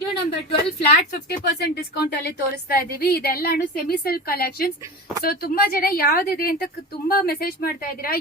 Video number 12 flat 50% discount ಅಲ್ಲಿ ತೋರಿಸ್ತಾ ಇದೀವಿ. ಇದೆಲ್ಲಾನು ಸೆಮಿ ಸಿಲ್ಕ್ ಕಲೆಕ್ಷನ್ಸ್. ಸೊ ತುಂಬಾ ಜನ ಯಾವ್ದಿದೆ ಅಂತ ತುಂಬಾ ಮೆಸೇಜ್ ಮಾಡ್ತಾ ಇದೀರಾ.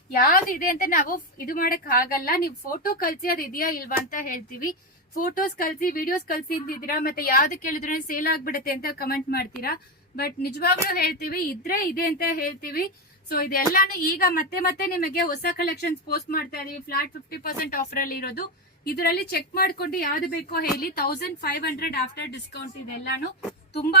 ಯಾವ್ದಿದೆ ಅಂತ ನಾವು ಇದು ಮಾಡಕ್ ಆಗಲ್ಲ. ನೀವು ಫೋಟೋ ಕಳ್ಸಿ ಅದು ಇದೆಯಾ ಇಲ್ವಾ ಅಂತ ಹೇಳ್ತೀವಿ. ಫೋಟೋಸ್ ಕಳ್ಸಿ, ವಿಡಿಯೋಸ್ ಕಳ್ಸಿ ಅಂತಿದ್ದೀರಾ, ಮತ್ತೆ ಯಾವ್ದು ಕೇಳಿದ್ರೆ ಸೇಲ್ ಆಗ್ಬಿಡುತ್ತೆ ಅಂತ ಕಮೆಂಟ್ ಮಾಡ್ತೀರಾ. ಬಟ್ ನಿಜವಾಗ್ಲೂ ಹೇಳ್ತೀವಿ, ಇದ್ರೆ ಇದೆ ಅಂತ ಹೇಳ್ತೀವಿ. ಸೊ ಇದೆಲ್ಲಾನು ಈಗ ಮತ್ತೆ ನಿಮಗೆ ಹೊಸ ಕಲೆಕ್ಷನ್ಸ್ ಪೋಸ್ಟ್ ಮಾಡ್ತಾ ಇದೀವಿ. ಫ್ಲಾಟ್ 50% ಆಫರ್ ಅಲ್ಲಿ ಇರೋದು. ಇದರಲ್ಲಿ ಚೆಕ್ ಮಾಡ್ಕೊಂಡು ಯಾವ್ದು ಬೇಕೋ ಹೇಳಿ. 1500 ಆಫ್ಟರ್ ಡಿಸ್ಕೌಂಟ್. ಇದೆಲ್ಲಾನು ತುಂಬಾ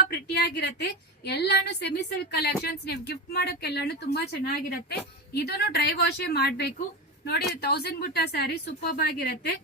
ಪ್ರಿಟಿ ಆಗಿರತ್ತೆ. ಎಲ್ಲಾನು ಸೆಮಿ ಸಿಲ್ಕ್ ಕಲೆಕ್ಷನ್ಸ್. ನೀವು ಗಿಫ್ಟ್ ಮಾಡೋಕೆಲ್ಲಾನು ತುಂಬಾ ಚೆನ್ನಾಗಿರತ್ತೆ. ಇದನ್ನು ಡ್ರೈ ವಾಶೇ ಮಾಡ್ಬೇಕು. ನೋಡಿ, 1000 ಬುಟ್ಟ ಸ್ಯಾರಿ ಸೂಪರ್ಬ್ ಆಗಿರತ್ತೆ.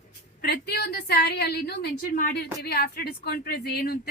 ಪ್ರತಿಯೊಂದು ಸ್ಯಾರಿ ಅಲ್ಲಿನೂ ಮೆನ್ಷನ್ ಮಾಡಿರ್ತೀವಿ ಆಫ್ಟರ್ ಡಿಸ್ಕೌಂಟ್ ಪ್ರೈಸ್ ಏನು ಅಂತ.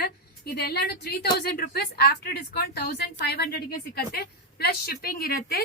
ಇದೆಲ್ಲಾನು 3000 ರುಪೀಸ್ ಆಫ್ಟರ್ ಡಿಸ್ಕೌಂಟ್ 1500 ಗೆ ಸಿಕ್ಕತ್ತೆ. ಪ್ಲಸ್ ಶಿಪ್ಪಿಂಗ್ ಇರತ್ತೆ.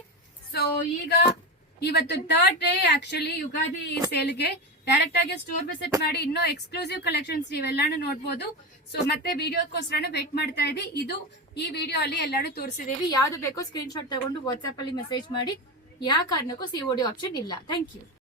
ಸೊ ಈಗ ಇವತ್ತು 3rd ಡೇ ಆಕ್ಚುಲಿ ಯುಗಾದಿ ಸೇಲ್ಗೆ. ಡೈರೆಕ್ಟ್ ಆಗಿ ಸ್ಟೋರ್ ವಿಸಿಟ್ ಮಾಡಿ ಇನ್ನೂ ಎಕ್ಸ್ಕ್ಲೂಸಿವ್ ಕಲೆಕ್ಷನ್ಸ್ ನೀವೆಲ್ಲಾನು ನೋಡಬಹುದು. ಸೊ ಮತ್ತೆ ವಿಡಿಯೋಕ್ಕೋಸ್ಕರ ವೇಟ್ ಮಾಡ್ತಾ ಇದ್ದಿ. ಇದು ಈ ವಿಡಿಯೋ ಅಲ್ಲಿ ಎಲ್ಲಾನು ತೋರಿಸಿದೀವಿ. ಯಾವ್ದು ಬೇಕೋ ಸ್ಕ್ರೀನ್ ಶಾಟ್ ತಗೊಂಡು ವಾಟ್ಸ್ಆಪ್ ಅಲ್ಲಿ ಮೆಸೇಜ್ ಮಾಡಿ. ಯಾವ ಕಾರಣಕ್ಕೂ COD ಆಪ್ಷನ್ ಇಲ್ಲ. Thank you.